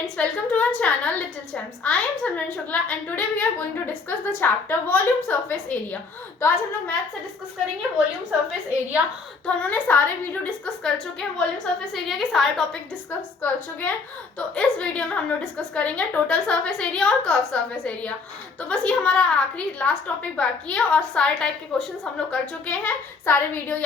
friends, welcome to our channel Little Champs. I am Simran Shukla and today we are going to discuss the chapter Volume Surface Area. तो आज हम लोग math से discuss करेंगे volume surface area. तो हम लोगों ने सारे वीडियो डिस्कस कर चुके हैं, वॉल्यूम सरफेस एरिया के सारे टॉपिक डिस्कस कर चुके हैं। तो इस वीडियो में हम लोग डिस्कस करेंगे टोटल सरफेस एरिया और कर्व सरफेस एरिया। तो बस ये हमारा आखिरी लास्ट टॉपिक बाकी है और सारे टाइप के क्वेश्चंस हम लोग कर चुके हैं। सारे वीडियो ये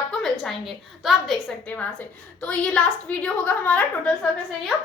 आपको मिल जाएंगे, तो आप देख सकते हैं वहां से। तो ये लास्ट वीडियो होगा हमारा टोटल सरफेस एरिया और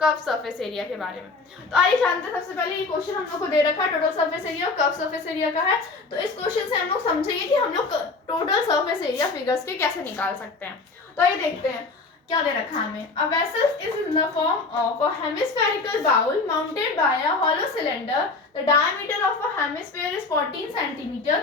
कर्व सरफेस एरिया के बारे में। तो आइए जानते हैं। सबसे पहले ये क्वेश्चन हम लोग को दे रखा है टोटल सरफेस एरिया और कर्व सरफेस एरिया का है। तो इस क्वेश्चन से हम लोग समझेंगे कि हम लोग टोटल सरफेस एरिया फिगर्स के कैसे निकाल सकते हैं। तो आइए देखते हैं क्या दे रखा है हमें। A vessel is in the form of a hemispherical bowl mounted by a hollow cylinder. The diameter of a hemisphere is 14 centimeter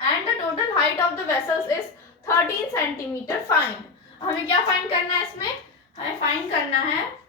and the total height of the vessels is 13 centimeter. Find. हमें क्या find करना है इसमें? हमें find करना है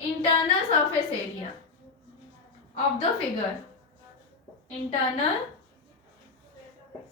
internal surface area of the figure. Internal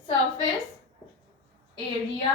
surface area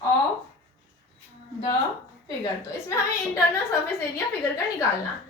of the figure. तो इसमें हमें इंटरनल सरफेस एरिया फिगर का निकालना,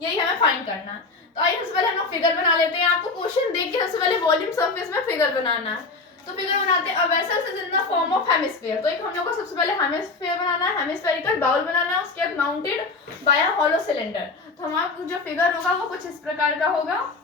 यही हमें फाइंड करना। तो आइए सबसे पहले हम लोग फिगर बना लेते हैं। आपको क्वेश्चन देख के सबसे पहले वॉल्यूम सरफेस में फिगर बनाना है। तो फिगर बनाते हैं। A vessel is in the form of hemisphere. तो एक हम लोग को सबसे पहले हेमिस्फीयर बनाना है, हेमिस्फेरिकल बाउल बनाना है, उसके बाद mounted by a hollow cylinder. तो हमारा जो फिगर होगा वो कुछ इस प्रकार का होगा।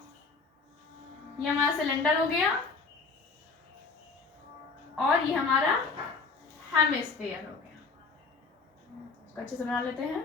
ये हमारा सिलेंडर हो गया और ये हमारा हेमिस्फीयर हो गया। इसको अच्छे से बना लेते हैं।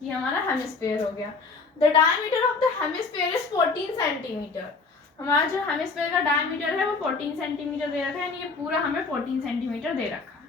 ये हमारा हेमिस्फीयर हो गया। The diameter of the hemisphere is 14 centimetre. हमारा जो हेमिस्फीयर का डायमीटर है वो 14 सेंटीमीटर दे रखा है, यानी ये पूरा हमें 14 सेंटीमीटर दे रखा है।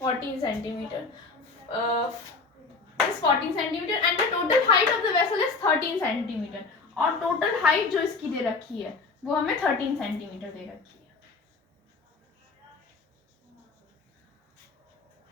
14 centimetre is 14 centimetre and the total height of the vessel is 13 centimetre. और टोटल हाइट जो इसकी दे रखी है वो हमें 13 सेंटीमीटर दे रखी है।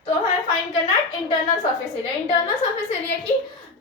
तो हमें फाइंड करना है internal surface area. Internal surface area की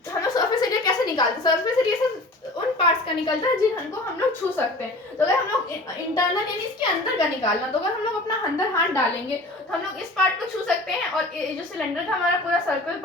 हम लोग सरफेस एरिया कैसे निकालते हैं? सरफेस एरिया से उन पार्ट्स का निकलता है जिनको हम लोग छू सकते हैं। तो अगर हम लोग इंटरनल यानी इसके अंदर का निकालना, तो अगर हम लोग अपना अंदर हाथ डालेंगे तो हम लोग इस पार्ट को छू सकते हैं और जो सिलेंडर का हमारा पूरा सर्कुलर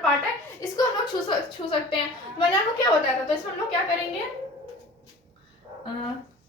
पार्ट है इसको हम लोग छू सकते हैं। मैंने आपको क्या बताया था? तो इसमें हम लोग क्या करेंगे?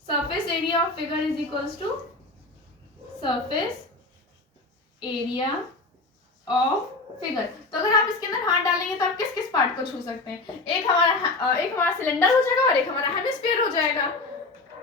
Surface area of figure is equals to surface area of figure. तो अगर आप इसके अंदर हाथ डालेंगे तो आप किस किस पार्ट को छू सकते हैं? एक हमारा सिलेंडर हो जाएगा और एक हमारा हेमिस्फीयर हो जाएगा।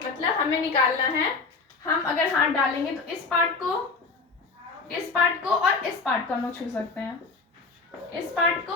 मतलब हमें निकालना है, हम अगर हाथ डालेंगे तो इस पार्ट को और इस पार्ट को हम लोग छू सकते हैं। इस पार्ट को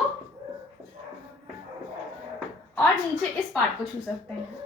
और नीचे इस पार्ट को छू सकते हैं।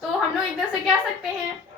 तो हम लोग एक तरह से कह सकते हैं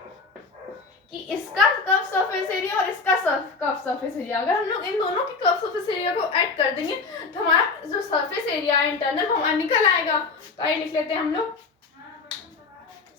कि इसका कर्व सरफेस एरिया और इसका कर्व सरफेस एरिया, अगर हम लोग इन दोनों के कर्व सरफेस एरिया को ऐड कर देंगे तो हमारा जो सरफेस एरिया है इंटरनल वो हमारा निकल आएगा। तो आइए लिख लेते हैं हम लोग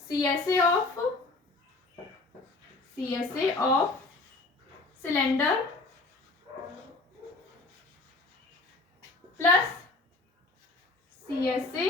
CSA of cylinder plus CSA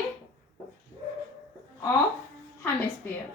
of hemisphere.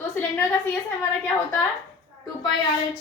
तो सिलेंडर का CSA हमारा क्या होता है? 2πRH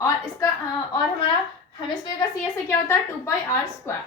और इसका और हमारा हेमिस्फीयर का CSA क्या होता है? 2πr²।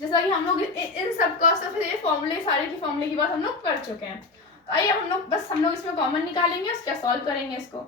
जैसा कि हम लोग इन सब का फॉर्मूले सारे की फॉर्मूले की बात हम लोग कर चुके हैं। तो आइए हम लोग इसमें कॉमन निकालेंगे, उसका सॉल्व करेंगे इसको।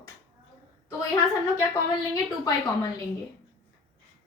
तो यहाँ से हम लोग क्या कॉमन लेंगे? 2π कॉमन लेंगे।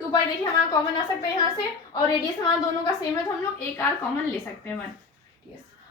2π देखिए हमारा कॉमन आ सकता है यहाँ से, और रेडियस हमारा दोनों का सेम है तो हम लोग 1r कॉमन ले सकते हैं 1।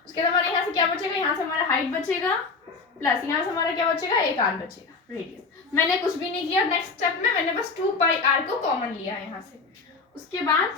उसके बाद हमारे यहाँ से क्या बचेगा? यहाँ से हमारा हाइट बचेगा प्लस यहाँ से हमारा क्या बचेगा? 1r बचेगा रेडियस। मैंने कुछ भी नहीं किया नेक्स्ट स्टेप में, मैंने बस 2πr को कॉमन लिया है यहाँ से। उसके बाद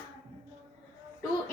2 ×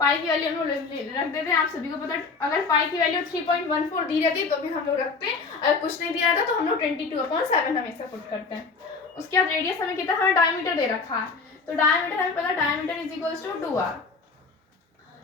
पाई की वैल्यू हम लोग रख देते हैं। आप सभी को पता है अगर पाई की वैल्यू 3.14 दी रहती है तो भी हम लोग रखते हैं, अगर कुछ नहीं दिया रहता तो हम लोग 22/7 हमेशा पुट करते हैं। उसके बाद रेडियस हमें कितना हमें डायमीटर दे रखा है, तो डायमीटर हमें पता है diameter is equals to 2r।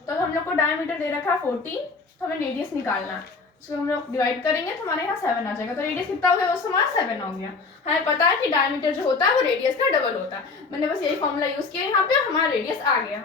तो हम लोग को डायमीटर दे रखा है 14, तो हमें रेडियस निकालना है। उसको हम लोग डिवाइड करेंगे तो हमारे यहाँ 7 आ जाएगा। तो रेडियस कितना हो गया? उससे हमारा 7 हो गया। हमें पता है कि डायमीटर जो होता है वो रेडियस का डबल होता है। मैंने बस यही फॉर्मूला यूज किया यहाँ पे, हमारा रेडियस आ गया।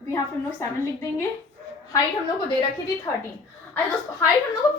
अब यहाँ पे हम लोग 7 लिख देंगे। हाइट हम लोग को दे रखी थी 13। अच्छा दोस्तों, हाइट हम लोग को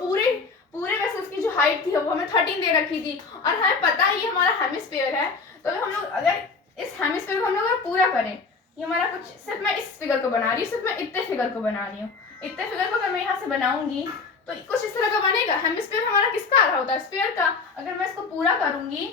पूरे वेसल्स की जो हाइट हाइट थी वो हमें 13 दे रखी थी और हमें पता है ये हमारा हेमिस्फीयर है। तो हम लोग अगर इस हेमिस्फीयर को हम लोग अगर पूरा करें, ये हमारा कुछ, सिर्फ मैं इस फिगर को बना रही हूँ, सिर्फ मैं इतने फिगर को बना रही हूँ, इतने फिगर को अगर मैं यहाँ से बनाऊंगी तो कुछ इस तरह का बनेगा। हेमिस्फीयर हमारा किसका आ रहा होता है, स्फीयर का। अगर मैं इसको पूरा करूंगी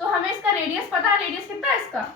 तो हमें इसका रेडियस पता है, रेडियस कितना है इसका,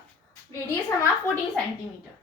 रेडियस हमारा 14 सेंटीमीटर।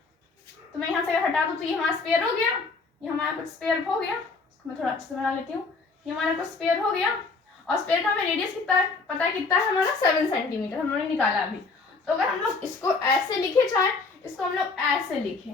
तो मैं यहाँ से अगर हटा दूँ तो ये हमारा स्फीयर हो गया, ये हमारा कुछ स्फीयर हो गया, इसको मैं थोड़ा अच्छे से बना लेती हूँ, ये हमारा कुछ स्फीयर हो गया और स्फीयर का हमें रेडियस कितना है पता है, कितना है हमारा 7 सेंटीमीटर हम लोगों ने निकाला अभी। तो अगर हम लोग इसको ऐसे लिखे, चाहे इसको हम लोग ऐसे लिखें,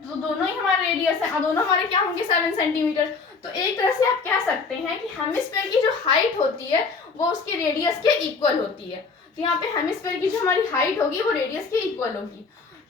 तो दोनों ही हमारे रेडियस है और दोनों हमारे क्या होंगे 7 सेंटीमीटर। तो एक तरह से आप कह सकते हैं कि हेमिस्फीयर की जो हाइट होती है वो उसके रेडियस के इक्वल होती है। तो यहाँ पे हेमिस्फीयर की जो हमारी हाइट होगी वो रेडियस के इक्वल होगी।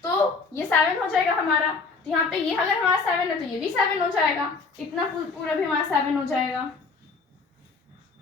तो ये 7 हो जाएगा हमारा। तो यहाँ पे ये अगर हमारा 7 है तो ये भी 7 हो जाएगा, इतना पूरा भी हमारा 7 हो जाएगा।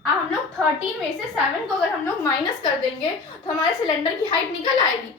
अब हम लोग 13 में से 7 को अगर हम लोग माइनस कर देंगे तो हमारे सिलेंडर की हाइट निकल आएगी।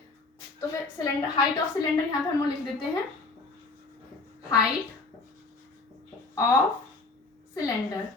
तो फिर सिलेंडर, हाइट ऑफ सिलेंडर यहाँ पे हम लोग लिख देते हैं, हाइट ऑफ सिलेंडर।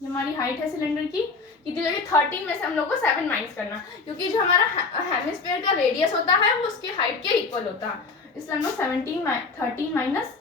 ये हमारी हाइट है सिलेंडर की, कितनी लगे 13 में से हम लोग को 7 माइनस करना, क्योंकि जो हमारा हेमिस्फीयर का रेडियस होता है वो उसके हाइट के इक्वल होता है, इसलिए हम लोग 13 माइनस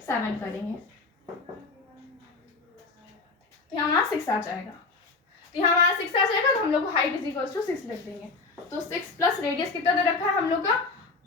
7 करेंगे तो यहाँ हमारा 6 आ जाएगा। तो यहाँ हमारा 6 आ जाएगा तो हम लोग को हाइट इज इक्वल टू 6 लिख देंगे। तो 6 प्लस रेडियस कितना दे रखा है हम लोग का,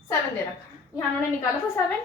7 दे रखा है, यहाँ उन्होंने निकाला था 7।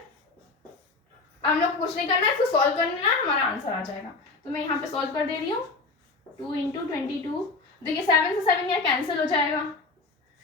हम लोग को कुछ नहीं करना है, इसको सॉल्व करना है, हमारा आंसर आ जाएगा। तो मैं यहाँ पे सॉल्व कर दे रही हूँ, 2 × 22, देखिए 7 से 7 यहाँ कैंसिल हो जाएगा,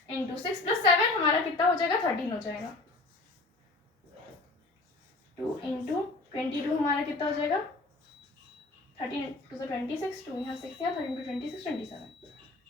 इंटू 6 + 7 हमारा कितना हो जाएगा, 13 हो जाएगा। 2 × 22 हमारा कितना हो जाएगा, 13 × 2 = 26, 2 यहाँ 6 यहाँ, 13 × 26 27,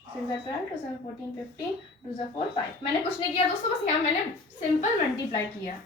6 × 12, 2 7 14 15, 2 4 5। मैंने कुछ नहीं किया दोस्तों, बस यहाँ मैंने सिंपल मल्टीप्लाई किया,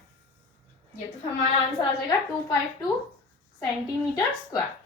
ये तो हमारा आंसर आ जाएगा 252 सेंटीमीटर स्क्वायर।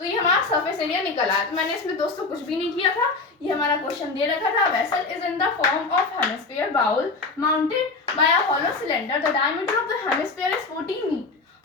तो ये हमारा सरफेस एरिया निकल आया। तो मैंने इसमें दोस्तों कुछ भी नहीं किया था, ये हमारा क्वेश्चन दे रखा था, vessel is in the form of hemisphere bowl mounted by a hollow cylinder, the diameter of the hemisphere is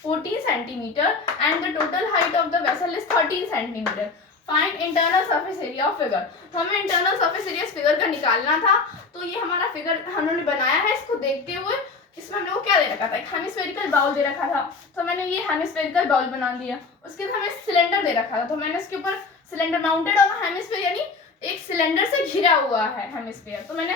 14 centimetre and the total height of the vessel is 13 centimetre. Find internal surface area of figure. तो हमें internal surface area इस figure का निकालना था। तो ये हमारा figure हमने बनाया है, इसको देखते हुए इसमें हम लोग को क्या दे रखा था, एक हेमिस्फेरिकल बाउल दे रखा था, तो मैंने ये हेमिस्फेरिकल बाउल बना दिया। उसके बाद हमें सिलेंडर दे रखा था, तो मैंने इसके ऊपर सिलेंडर माउंटेड ऑन हेमिस्फीयर, यानी एक सिलेंडर से घिरा हुआ है हेमिस्फीयर, तो मैंने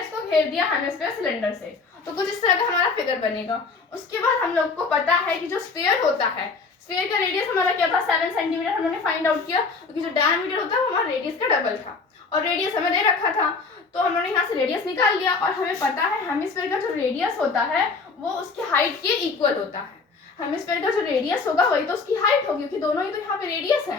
इसको घेर दिया हेमिस्फीयर सिलेंडर से। तो कुछ इस तरह का हमारा फिगर बनेगा। उसके बाद हम लोग को पता है कि जो स्फीयर होता है, स्फीयर का रेडियस हमारा क्या था, 7 सेंटीमीटर हमने फाइंड आउट किया, क्योंकि जो डायमीटर होता है वो हमारा रेडियस का डबल था और रेडियस हमें दे रखा था। तो हम लोगों ने यहाँ से रेडियस निकाल लिया और हमें पता है हेमिस्फीयर का जो रेडियस होता है वो उसकी हाइट के इक्वल होता है। हेमिस्फीयर का जो रेडियस होगा वही तो उसकी हाइट होगी, क्योंकि दोनों ही तो यहाँ पे रेडियस है,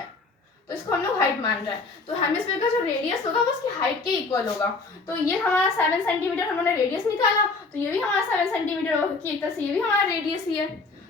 तो इसको हम लोग हाइट मान रहे हैं। तो हेमिस्फीयर का जो रेडियस होगा वो उसकी हाइट के इक्वल होगा। तो ये हमारा 7 सेंटीमीटर हमने रेडियस निकाला, तो ये भी हमारा 7 सेंटीमीटर होगा, कि एक तरह से ये भी हमारा रेडियस ही है।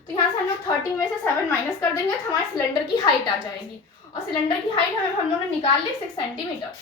तो यहाँ से हम लोग 13 में से 7 माइनस कर देंगे तो हमारे सिलेंडर की हाइट आ जाएगी, और सिलेंडर की हाइट हम लोगों ने निकाल ली 6 सेंटीमीटर,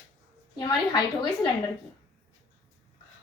ये हमारी हाइट हो गई सिलेंडर की।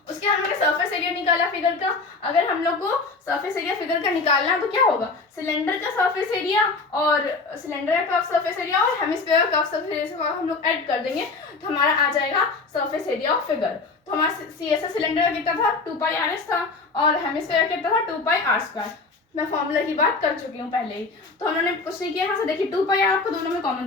उसके बाद हमने सरफेस एरिया निकाला फिगर का। अगर हम लोग को सरफेस एरिया फिगर का निकालना है तो क्या होगा, सिलेंडर का सरफेस एरिया और सिलेंडर का सरफेस एरिया और हेमिस्फीयर का सरफेस एरिया को हम लोग ऐड कर देंगे तो हमारा आ जाएगा सरफेस एरिया ऑफ फिगर। तो हमारा CSS सिलेंडर का कितना था, 2πrs था, और हेमिस्फीयर का कितना था, 2πr²। मैं फॉर्मूला की बात कर चुकी हूँ पहले ही, तो उन्होंने कुछ नहीं किया। यहाँ से देखिए 2πr आपको दोनों में कॉमन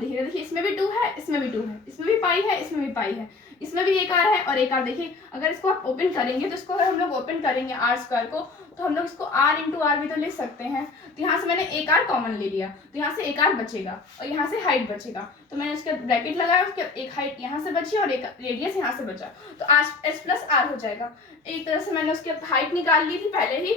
दिखेगा, देखिए इसमें भी 2 है, इसमें भी 2 है, इसमें भी पाई है, इसमें भी पाई है, इसमें भी एक आर है और एक आर। देखिए अगर इसको आप ओपन करेंगे तो इसको अगर हम लोग ओपन करेंगे r² को, तो हम लोग इसको r × r भी तो लिख सकते हैं। तो यहाँ से मैंने एक आर कॉमन ले लिया, तो यहाँ से एक आर बचेगा और यहाँ से हाइट बचेगा, तो मैंने उसके ब्रैकेट लगाया, उसके एक हाइट यहाँ से बची और एक रेडियस यहाँ से बचा, तो h + r हो जाएगा। एक तरह से मैंने उसकी हाइट निकाल ली थी पहले ही,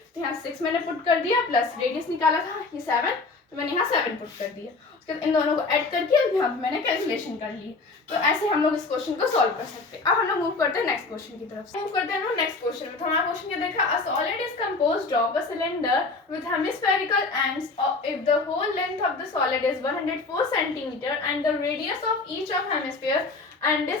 तो यहाँ 6 मैंने पुट कर दिया, प्लस रेडियस निकाला था ये 7, तो मैंने यहाँ 7 पुट कर दिया। उसके बाद इन दोनों को ऐड करके यहाँ पे मैंने कैलकुलेशन कर ली। तो ऐसे हम लोग इस क्वेश्चन को सॉल्व कर सकते हैं। अब हम लोग मूव करते हैं नेक्स्ट क्वेश्चन की तरफ। मूव करते हैं नेक्स्ट क्वेश्चन में। तो हमारा क्वेश्चन क्या देखा, a solid is composed of a cylinder with hemispherical ends if the whole length of the solid is 104 centimetre and the radius of each of hemisphere end is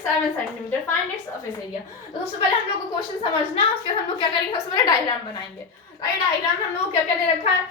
7 centimetre, find its surface area. तो सबसे पहले हम लोग को question समझना है, उसके बाद हम लोग क्या करेंगे, सबसे पहले डायग्राम बनाएंगे। तो डायग्राम में हम लोग क्या क्या दे रखा है,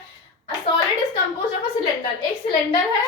a solid is composed of a cylinder, एक सिलेंडर है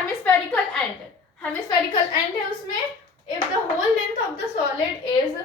हेमिस्फेरिकल एंड है उसमें, if the whole length of the solid is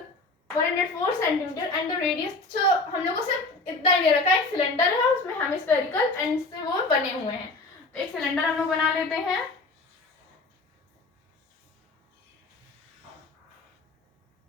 104 centimetre and the radius, हम लोगों को सिर्फ इतना ही दे रखा है, एक सिलेंडर है उसमें हेमिस्फेरिकल एंड से वो बने हुए हैं, तो एक सिलेंडर हम लोग बना लेते हैं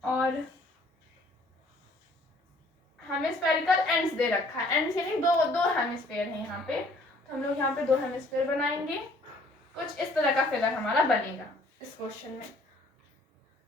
और हेमिस्फेरिकल एंड्स दे रखा है, एंड्स यानी दो हेमिस्फेयर हैं यहाँ पे, तो हम लोग यहाँ पे 2 हेमिस्फेयर बनाएंगे, कुछ इस तरह का फिगर हमारा बनेगा इस क्वेश्चन में।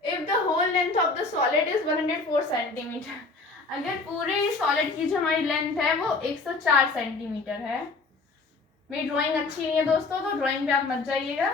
If the whole length of the solid is 104 centimetre, अगर पूरे सॉलिड की जो हमारी लेंथ है वो 104 सेंटीमीटर है। मेरी ड्राइंग अच्छी नहीं है दोस्तों, तो ड्राइंग पे आप मत जाइएगा।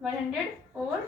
104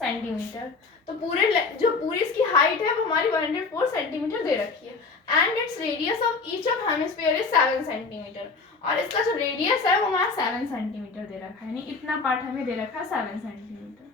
सेंटीमीटर, तो पूरी इसकी हाइट है वो हमारी 104 सेंटीमीटर दे रखी है, and its radius of each of hemisphere is 7 centimetre, और इसका जो रेडियस है वो हमारा 7 सेंटीमीटर दे रखा है, यानी इतना पार्ट हमें दे रखा है 7 सेंटीमीटर,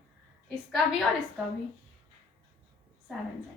इसका भी और इसका भी 7 सेंटीमीटर।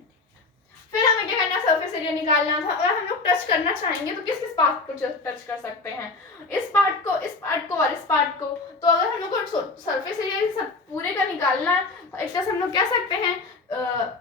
फिर हमें क्या करना है, सरफेस एरिया निकालना था, और हम लोग टच करना चाहेंगे तो किस किस पार्ट को टच कर सकते हैं, इस पार्ट को और इस पार्ट को। तो अगर हम लोग को सरफेस एरिया सब पूरे का निकालना है तो एक तरह से हम लोग कह सकते हैं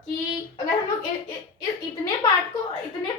कि अगर हम लोग इतने पार्ट और इतने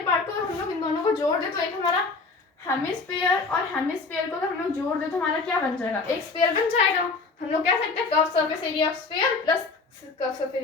पार्ट को हम लोग इन दोनों को जोड़ दे तो एक हमारा हेमिस्फीयर और हेमिस्फीयर को अगर हम लोग जोड़ दे तो हमारा क्या बन जाएगा, एक स्फीयर बन जाएगा। हम लोग कह सकते हैं curve surface area of sphere plus curve surface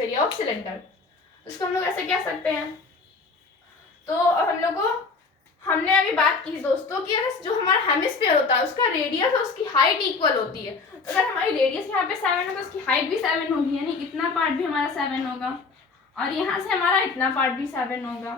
area of cylinder, इसको हम लोग ऐसे कह सकते हैं। तो अब हम लोग को हमने अभी बात की दोस्तों कि अगर जो हमारा हेमिस्फीयर होता है उसका रेडियस और उसकी हाइट इक्वल होती है, तो अगर हमारी रेडियस यहाँ पे 7 है तो उसकी हाइट भी 7 होगी, यानी इतना पार्ट भी हमारा 7 होगा और यहाँ से हमारा इतना पार्ट भी 7 होगा,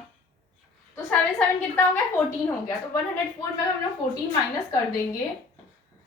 तो 7 कितना हो गया, 14 हो गया। तो 104 में हम लोग 14 माइनस कर देंगे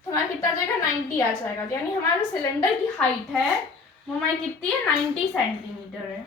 तो हमारा कितना आ जाएगा, 90 आ जाएगा। तो यानी हमारा जो सिलेंडर की हाइट है वो हमारी कितनी है, 90 सेंटीमीटर है।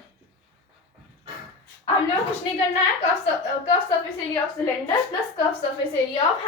हम लोग कुछ नहीं करना है, curve surface area of cylinder plus curve surface area of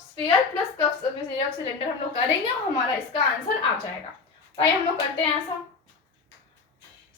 sphere plus curve surface area of cylinder हम लोग करेंगे और हमारा इसका आंसर आ जाएगा। तो आइए हम लोग करते हैं ऐसा।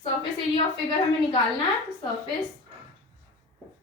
सरफेस एरिया ऑफ फिगर हमें निकालना है, तो surface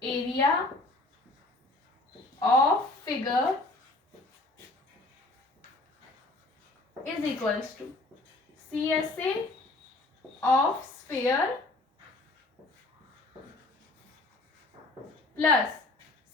area of figure is equals to CSA of sphere plus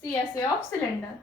CSA of cylinder,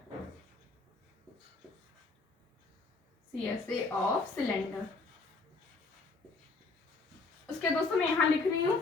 CSA of cylinder। उसके दोस्तों मैं यहाँ लिख रही हूँ,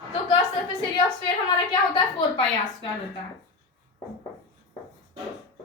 तो curve surface area of sphere हमारा क्या होता है, 4πr² होता है,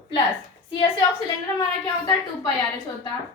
प्लस CSA ऑफ सिलेंडर हमारा क्या होता है, 2πRH होता है।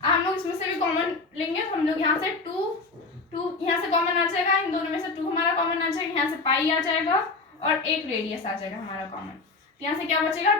हम लोग इसमें से भी कॉमन लेंगे, तो हम लोग यहाँ से 2 यहाँ से कॉमन आ जाएगा, इन दोनों में से 2 हमारा कॉमन आ जाएगा, यहाँ से पाई आ जाएगा और एक रेडियस आ जाएगा हमारा कॉमन। यहाँ से क्या बचेगा,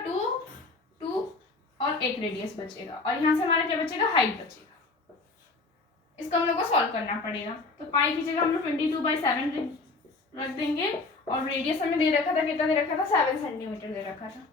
2 और एक रेडियस बचेगा, और यहाँ से हमारा क्या बचेगा, हाइट बचेगा। इसको हम लोग को सॉल्व करना पड़ेगा। तो पाई की जगह हम लोग 22/7 रख देंगे, और रेडियस हमें दे रखा था, कितना दे रखा था, 7 सेंटीमीटर दे रखा था।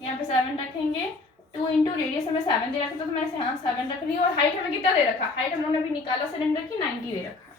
यहाँ पे 7 रखेंगे, 2 इंटू रेडियस हमें 7 दे रखा था, तो मैं यहाँ 7 रख रही हूँ, और हाइट हमें कितना दे रखा, हाइट हम लोगों ने अभी निकाला सिलेंडर की, 90 दे रखा है।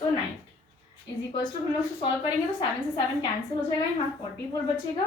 तो 90 इज इक्वल टू, हम लोग सॉल्व करेंगे तो 7 से 7 कैंसिल हो जाएगा, यहाँ 44 बचेगा,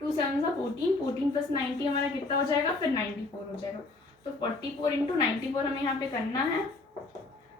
2 7 14 प्लस 90 हमारा कितना हो जाएगा, फिर 94 हो जाएगा। तो 44 इंटू 94 हमें यहाँ पे करना है।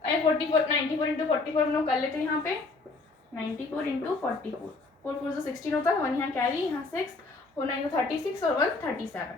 अरे 94 इंटू 44 हम लोग कर लेते हैं यहाँ पे, 94 इंटू 44, 4 4 16 होता है, 1 यहाँ कैरी, यहाँ 6, 4 9 36 और 1 37,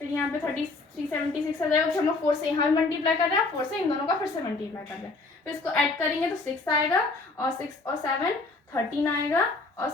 फिर यहाँ पे 376 आ जाएगा। फिर हम लोग 4 से यहाँ मल्टीप्लाई कर रहे हैं, 4 से इन दोनों का फिर से मल्टीप्लाई कर रहे हैं, फिर इसको ऐड करेंगे तो 6 आएगा, और 6 और 7 13 आएगा, और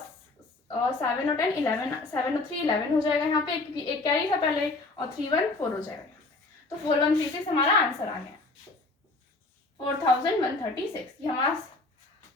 7 और 10 11, 7 और 3 11 हो जाएगा यहाँ पे, क्योंकि एक कैरी था पहले, और 3 1 4 हो जाएगा यहाँ पे। तो 4136 हमारा आंसर आ गया, 4136। ये हमारा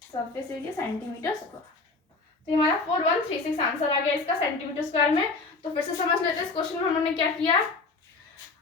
सरफेस एरिया सेंटीमीटर स्क्वायर। तो हमारा 4136 आंसर आ गया इसका सेंटीमीटर स्क्वायर में। तो फिर से समझ लेते हैं इस क्वेश्चन में हम लोगों ने क्या किया।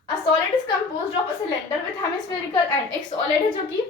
अ solid is composed of a cylinder with hemispherical and. एक सॉलिड है जो कि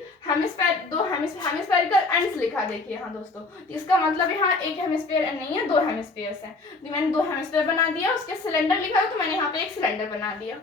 दो हेमिस्फेरिकल एंड्स लिखा, देखिए यहाँ दोस्तों, इसका मतलब यहाँ एक हेमिस्फेयर एंड नहीं है, 2 हेमिस्फेयर्स हैं। मैंने 2 हेमिस्फेयर बना दिया, उसके सिलेंडर लिखा है तो मैंने यहाँ पे एक सिलेंडर बना दिया।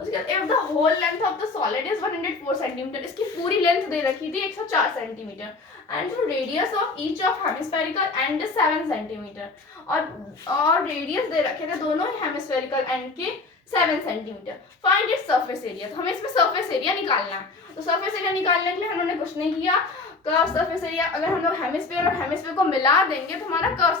उसके बाद if the whole length of the solid is 104 centimetre, इसकी पूरी लेंथ दे रखी थी 104 centimetre, and the radius of each of hemispherical end 7 centimetre, और रेडियस दे रखे थे दोनों हेमिस्फेरिकल एंड के 7 centimetre. Find its surface area, तो हमें इसमें सरफेस एरिया निकालना है। तो सरफेस एरिया निकालने के लिए हमने कुछ नहीं किया, कर्व सरफेस एरिया, अगर हम लोग हेमिस्फीयर और हेमिस्फीयर को मिला देंगे तो हमारा कर्व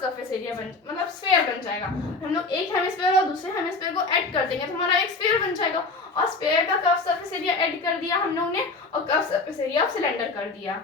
सरफेस एरिया मतलब स्फीयर बन जाएगा। हम लोग एक हेमिस्फीयर और दूसरे हेमिस्फीयर को ऐड कर देंगे तो हमारा एक स्फीयर बन जाएगा, और स्फीयर का कर्व सरफेस एरिया ऐड कर दिया हम लोग ने, और curve surface area of cylinder कर दिया।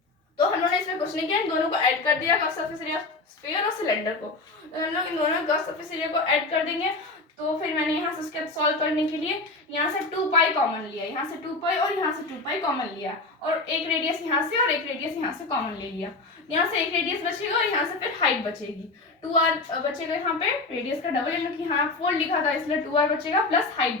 तो हम लोगों ने इसमें कुछ नहीं किया, इन दोनों को ऐड कर दिया, कर्व सरफेस एरिया स्फीयर और सिलेंडर को। तो हम लोग इन दोनों कर्व सरफेस एरिया को ऐड कर देंगे। तो फिर मैंने यहाँ से उसके सॉल्व करने के लिए यहाँ से 2 पाई कॉमन लिया, यहाँ से 2 पाई और यहाँ से 2 पाई कॉमन लिया, और एक रेडियस यहाँ से और एक रेडियस यहाँ से कॉमन ले लिया। यहाँ से एक रेडियस बचेगा और यहाँ से फिर हाइट बचेगी, 2r बचेगा यहाँ पे, रेडियस का डबल, इन यहाँ 4 लिखा था इसलिए 2r बचेगा प्लस हाइट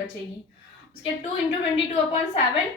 बचेगी। उसके 2 × 22/7,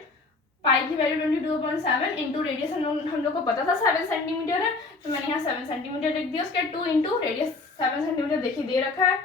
पाई की वैल्यू 22/7 इंटू रेडियस हम लोग को पता था 7 सेंटीमीटर है, तो मैंने यहाँ 7 सेंटीमीटर लिख दिया। उसके 2 इंटू रेडियस 7 सेंटीमीटर देखिए दे रखा है,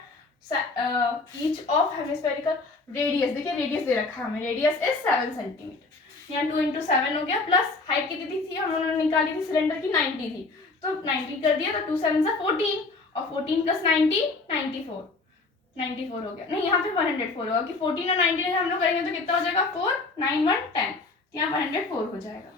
ईच ऑफ हेमिस्फेरिकल रेडियस, देखिए रेडियस दे रखा है हमें, रेडियस इज 7 सेंटीमीटर। यहाँ 2 × 7 हो गया, प्लस हाइट कितनी थी हम लोगों ने निकाली थी सिलेंडर की 90 थी, तो 90 कर दिया, तो 2 7 से 14, और 14 + 90 94 हो गया। नहीं, यहाँ पे 104 होगा कि 14 और 90 हम लोग करेंगे तो कितना हो जाएगा, 4 9 1 10, यहाँ 104 हो जाएगा।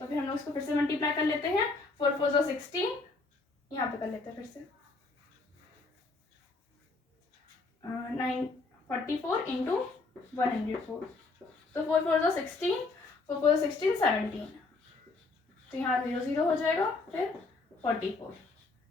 तो फिर हम लोग इसको फिर से मल्टीप्लाई कर लेते हैं, 4 4 16, यहाँ पे कर लेते हैं फिर से 944 इंटू 104, तो 4 4 16, 4 4 16 17, तो यहाँ 0 0 हो जाएगा, फिर 44,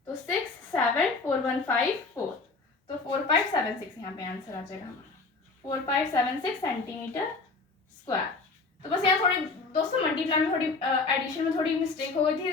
तो 6 7 4 1 5 4, तो 4576 यहाँ पे आंसर आ जाएगा हमारा, 4576 सेंटीमीटर स्क्वायर। तो बस यहाँ थोड़ी दोस्तों मल्टीप्लाई में थोड़ी एडिशन में थोड़ी मिस्टेक हो गई थी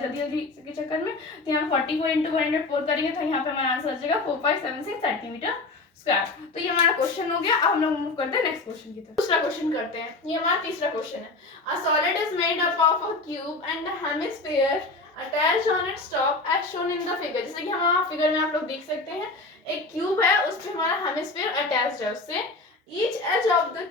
जल्दी जल्दी के चक्कर में, तो यहाँ 44 इंटू 104 करेंगे तो यहाँ पे हमारा आंसर आ जाएगा 4576 सेंटीमीटर स्क्वायर। तो ये हमारा क्वेश्चन हो गया। अब हम लोग मूव करते हैं नेक्स्ट क्वेश्चन की तरफ। दूसरा क्वेश्चन करते हैं, ये हमारा तीसरा क्वेश्चन है। A solid is made up of a cube and a hemisphere attached on its top as shown in the figure. जैसे कि हमारा फिगर में आप लोग देख सकते हैं, एक क्यूब है, उस पे हमारा हेमिस्फीयर अटैच्ड है उससे। Each edge of the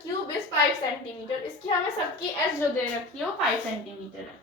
cube is 5 centimetre. इसकी हमें सबकी एज जो दे रखी है वो 5 सेंटीमीटर है,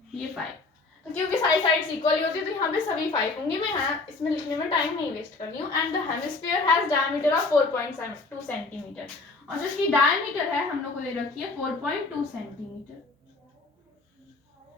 ये 5। तो क्योंकि सारी साइड्स इक्वली होती है तो यहाँ पे सभी 5 होंगी। मैं यहाँ इसमें लिखने में टाइम नहीं वेस्ट कर रही हूँ। And the hemisphere has diameter of 4.2 centimetre, और जो इसकी डायमीटर है हम लोग को दे रखी है 4.2 सेंटीमीटर।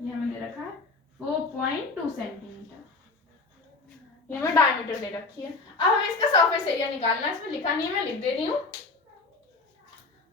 ये हमें दे रखा है 4.2 सेंटीमीटर, ये हमें डायमीटर दे रखी है। अब हमें इसका सरफेस एरिया निकालना है। इसमें लिखा नहीं है, मैं लिख दे रही हूँ।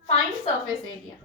Find surface area,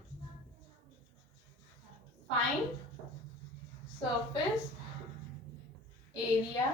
find surface area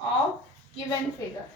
of given figure.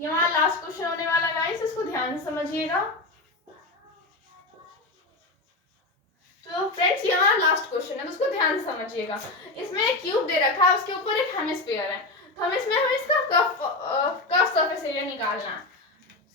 ये हमारा लास्ट क्वेश्चन होने वाला गाइस, इसको ध्यान से समझिएगा। तो फ्रेंड्स ये हमारा लास्ट क्वेश्चन है, तो उसको ध्यान से समझिएगा। इसमें एक क्यूब दे रखा है, उसके ऊपर एक हेमिस्फीयर है, तो हमें इसका कर्व सरफेस एरिया निकालना है।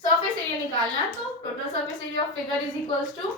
सरफेस एरिया निकालना है तो total surface area of figure is equals to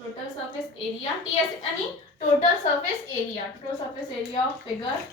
total surface area, TS यानी total surface area, total surface area of figure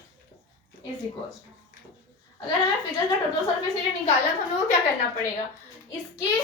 is equals to. अगर हमें फिगर का टोटल सरफेस एरिया निकालना है तो हम लोगों को क्या करना पड़ेगा, इसके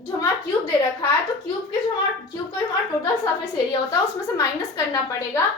जो हमारा क्यूब दे रखा है तो क्यूब का जो हमारा टोटल सरफेस एरिया होता है उसमें से माइनस करना पड़ेगा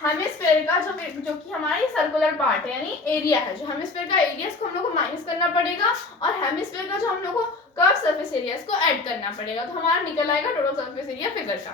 हेमिस्फीयर का जो कि हमारी सर्कुलर पार्ट है, यानी एरिया है। जो हेमिस्फीयर का एरिया इसको हम लोग को माइनस करना पड़ेगा, और हेमिस्फीयर का जो हम लोग को कर्व सरफेस एरिया इसको ऐड करना पड़ेगा, तो हमारा निकल आएगा टोटल सरफेस एरिया फिगर का।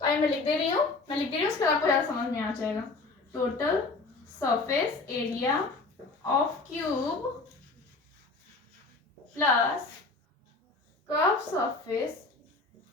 तो आई मैं लिख दे रही हूँ, उसके बाद आपको ज़्यादा समझ में आ जाएगा। Total surface area of cube plus curve surface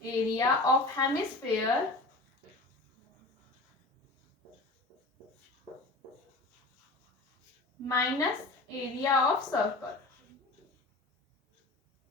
area of hemisphere minus area of circle,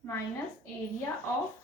minus area of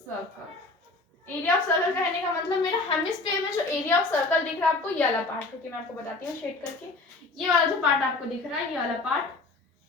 circle. Area of circle कहने का मतलब मेरा हेमिस्फीयर में जो एरिया ऑफ सर्कल दिख रहा है आपको, ये वाला पार्ट, क्योंकि मैं आपको बताती हूँ शेड करके, ये वाला जो पार्ट आपको दिख रहा है, ये वाला पार्ट,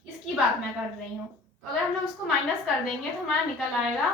इसकी बात मैं कर रही हूँ। तो अगर हम लोग उसको माइनस कर देंगे तो हमारा निकल आएगा,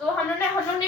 तो हम लोगों ने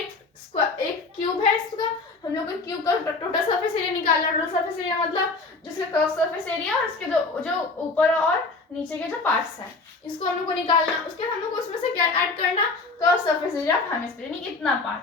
एक क्यूब है इसका, हम लोग को क्यूब का टोटल सरफेस एरिया निकालना है। टोटल सरफेस एरिया मतलब जिसका कर्व सरफेस एरिया और इसके जो ऊपर और नीचे के जो पार्ट्स हैं इसको हम लोग को निकालना। उसके बाद हम लोग को उसमें से क्या ऐड करना, curve surface area of hemisphere, यानी इतना पार्ट,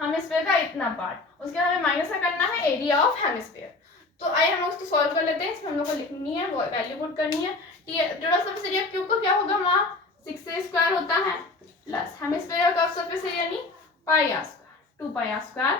हेमिस्फीयर का इतना पार्ट। उसके बाद हमें माइनस का करना है एरिया ऑफ हेमिस्फीयर। तो आइए हम उसको सॉल्व कर लेते हैं। इसमें हम लोग को लिखनी है, वैल्यू पुट करनी है। टोटल सरफेस एरिया क्यूब का क्या होगा, वहाँ 6a स्क्वायर होता है प्लस हेमिस्फीयर का कर्व सरफेस एरिया यानी pi are square, 2 pi are square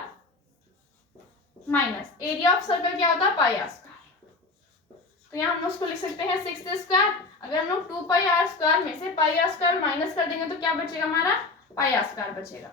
minus area of circle क्या होता है, पाई आर स्क्वायर। तो यहाँ हम उसको लिख सकते हैं 6a स्क्वायर। अगर हम लोग 2 पाई आर स्क्वायर में से पाई आर स्क्वायर माइनस कर देंगे तो क्या बचेगा, हमारा पाई आर स्क्वायर बचेगा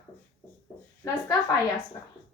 प्लस का पाई आर स्क्वायर।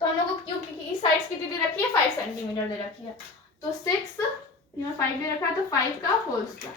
तो हम लोग को क्यूब की साइड्स कितनी दे रखी है, 5 सेंटीमीटर दे रखी है। तो 6 यहाँ 5 दे रखा है तो 5 का होल स्क्वायर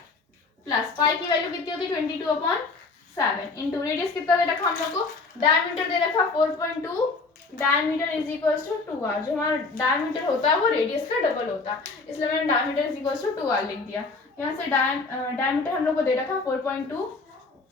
प्लस पाई की वैल्यू कितनी होती है 22/7 इंटू रेडियस कितना दे रखा हम लोग को, डायमीटर दे रखा 4.2, diameter is equals to 2r। जो हमारा डायमीटर होता है वो रेडियस का डबल होता है, इसलिए मैंने diameter is equals to 2r लिख दिया। यहाँ से डायमीटर हम लोग को दे रखा 4.2,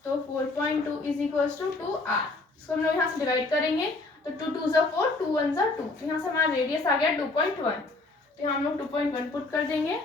तो 4.2 इज इक्वल्स टू 2r। इसको हम लोग यहाँ से डिवाइड करेंगे तो 2 2 ज़ा 4, 2 1 ज़ा 2। तो यहाँ से हमारा रेडियस आ गया 2.1। तो यहाँ हम लोग 2.1 पुट कर देंगे।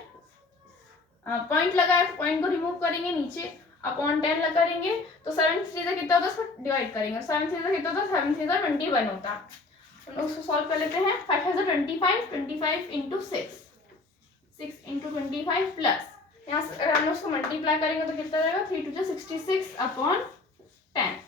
पॉइंट लगाया तो पॉइंट को रिमूव करेंगे, नीचे अपॉन 10 लगा करेंगे तो 7 3 ज़ा कितना होता है, उसको डिवाइड करेंगे। 7 3 ज़ा कितना होता है, 7 3 ज़ा 21 होता है। हम लोग उसको सॉल्व कर लेते हैं। 5 5 ज़ा 25, 25 इंटू 6, 6 इंटू 25 प्लस यहाँ से अगर हम लोग उसको मल्टीप्लाई करेंगे तो कितना रहेगा, 3 2 ज़ा 66 अपॉन 10।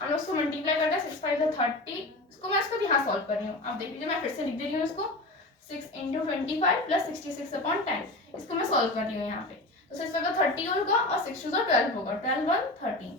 हम लोग उसको मल्टीप्लाई करते हैं, 6 5 ज़ा 30। इसको मैं इसको यहाँ सॉल्व कर रही हूँ, आप देख लीजिए, मैं फिर से लिख दे रही हूँ इसको। 6 इंटू 25 प्लस 66 अपॉन 10, इसको मैं सॉल्व कर रही हूँ यहाँ पे। तो 6 का 30 होगा और 6 2 12 होगा, 12 1 13,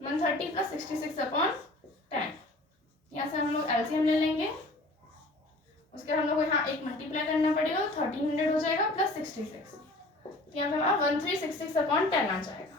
130 प्लस 66 अपॉन 10। यहाँ से हम लोग एलसीएम ले लेंगे। उसके बाद हम लोग को यहाँ एक मल्टीप्लाई करना पड़ेगा तो 1300 हो जाएगा प्लस 66, यहाँ पे हमारा 1366 अपॉन 10 आ जाएगा।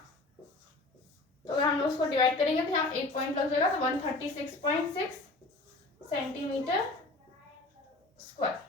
तो अगर हम लोग उसको डिवाइड करेंगे तो यहाँ एक पॉइंट लग जाएगा, तो 136.6 सेंटीमीटर स्क्वायर।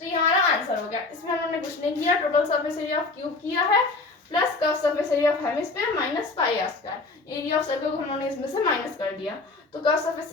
तो ये हमारा आंसर हो गया। इसमें हम लोगों ने कुछ नहीं किया, total surface area of cube किया है plus curve surface area of hemisphere minus pi are square. Area of circle को हम लोगों ने इसमें से माइनस कर दिया। तो curve surface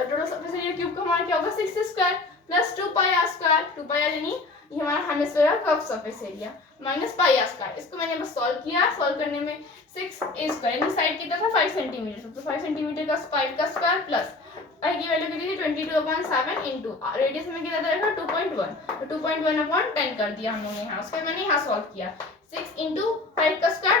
total surface area cube का हमारा क्या होगा, 6 square plus 2 pi are square, 2 pi r यानी ये हमारा हेमिस्फीयर का curve surface area minus pi are square. इसको मैंने बस सॉल्व किया। सॉल्व करने में 6a स्क्वायर यानी साइड कितना था 5 सेंटीमीटर, तो 5 सेंटीमीटर का 5 का स्क्वायर प्लस पाई की वैल्यू कितनी थी 22/7 इंटू रेडियस में कितना दे रखा 2.1, तो 2.1 अपॉन 10 कर दिया हम लोगों ने यहाँ। उसके मैंने यहाँ सॉल्व किया। 6 इंटू 5 का स्क्वायर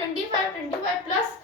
25 प्लस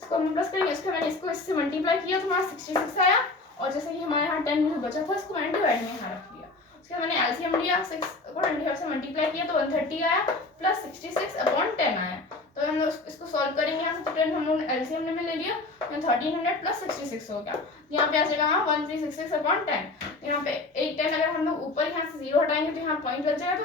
इसको हम प्लस करेंगे, इसको मैंने इसको इससे मल्टीप्लाई किया तो हमारा 66 आया। और जैसे कि हमारे यहाँ 10 बचा था इसको मैंने डिवाइड में यहाँ रख दिया। उसके बाद मैंने एलसीएम लिया, 6 को 25 से मल्टीप्लाई किया तो 130 आया प्लस 66 अपॉन 10 आया। तो हम लोग इसको सॉल्व करेंगे यहाँ से, तो 10 हम लोग एलसीएम में ले लिया, 1300 प्लस 66 हो गया। यहाँ पे आ जाएगा 1366 अपॉन 10। यहाँ पे 8 10 अगर हम लोग ऊपर यहाँ से 0 हटाएंगे तो यहाँ पॉइंट लग जाएगा, तो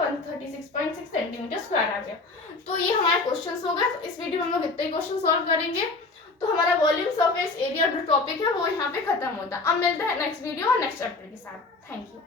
136.6 सेंटीमीटर स्क्वायर आ गया। तो ये हमारे क्वेश्चन हो गए। तो इस वीडियो में हम लोग इतने ही क्वेश्चन सॉल्व करेंगे। तो हमारा वॉल्यूम सरफेस एरिया जो टॉपिक है वो यहाँ पे खत्म होता है। अब मिलते हैं नेक्स्ट वीडियो और नेक्स्ट चैप्टर के साथ। Thank you.